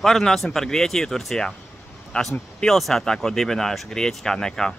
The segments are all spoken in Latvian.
Parunāsim par Grieķiju Turcijā. Esmu pilsētā, ko dibinājuši Grieķi kā nekā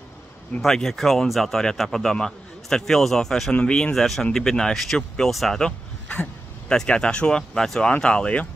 baigie kolonizatori, ja tā padomā. Starp filozofēšanu un vīndzeršanu dibinājuši Šķupu pilsētu. Tā skaitā šo veco Antāliju.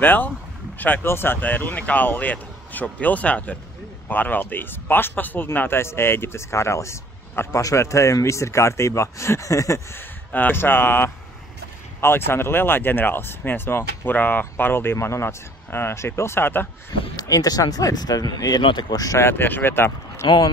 Vēl šai pilsētai ir unikāla lieta. Šo pilsētu ir pārvaldījis pašpasludinātais Ēģiptes karalis. Ar pašvērtējumu viss ir kārtībā. Aleksandra Lielā ģenerālis, viens no kurā pārvaldījumā nonāca šī pilsēta. Interesants lietas tad ir notikušas šajā tieši vietā. Un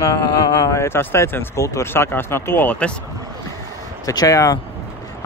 tās teiciens kultūra sākās no toaletes. Tad šajā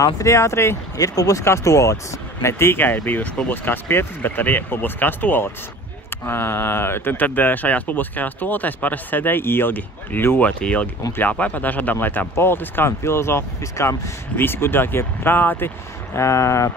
amfiteātrī ir publiskās toaletes. Ne tikai ir bijušas publiskās pirtis, bet arī publiskās toaletes. Tad šajās publiskajās toaletēs parasti sēdēja ilgi, ļoti ilgi, un pļāpāja par dažādām lietām politiskām, filozofiskām, visi gudrākie prāti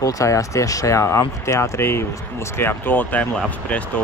pulcējās tieši šajā amfiteātrī uz publiskajām toaletēm, lai apspriestu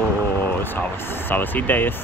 savas idejas,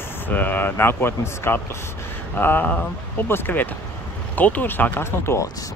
nākotnes skatus. Publiska vieta. Kultūra sākās no toaletes.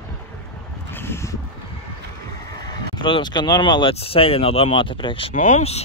Protams, ka normālais ceļa nav domāta priekš mums.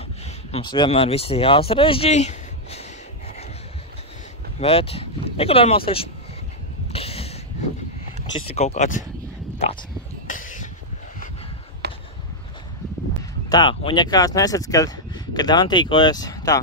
Mums vienmēr visi jāsarežģī. Bet neko normāls ceļš. Šis ir kaut kāds tāds. Tā, un ja kāds nesac, kad antīkojos, tā.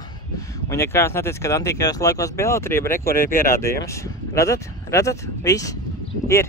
Un ja kāds netic, kad antīkojos laikos bija elektrība, kur ir pierādījums. Redzat? Redzat? Viss ir.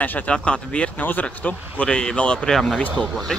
Šeit ir atklāta virkne uzrakstu, kuri vēl joprojām nav iztulkoti.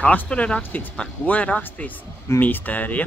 Kas tur ir rakstīts? Par ko ir rakstīts? Mistērija.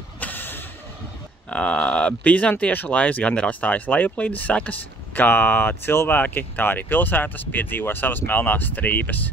Bizantiešu laiks gan ir atstājis lejuplīdes sekas, kā cilvēki, tā arī pilsētas piedzīvo savas melnās strīpas,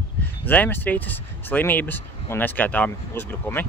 zemestrīces, slimības un neskaitāmi uzbrukumi.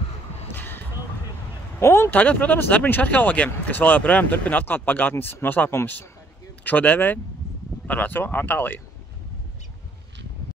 Un tagad, protams, darbiņš arheologiem, kas vēl joprojām turpina atklāt pagātnes noslēpumus. Šo dēvēju par veco Antāliju.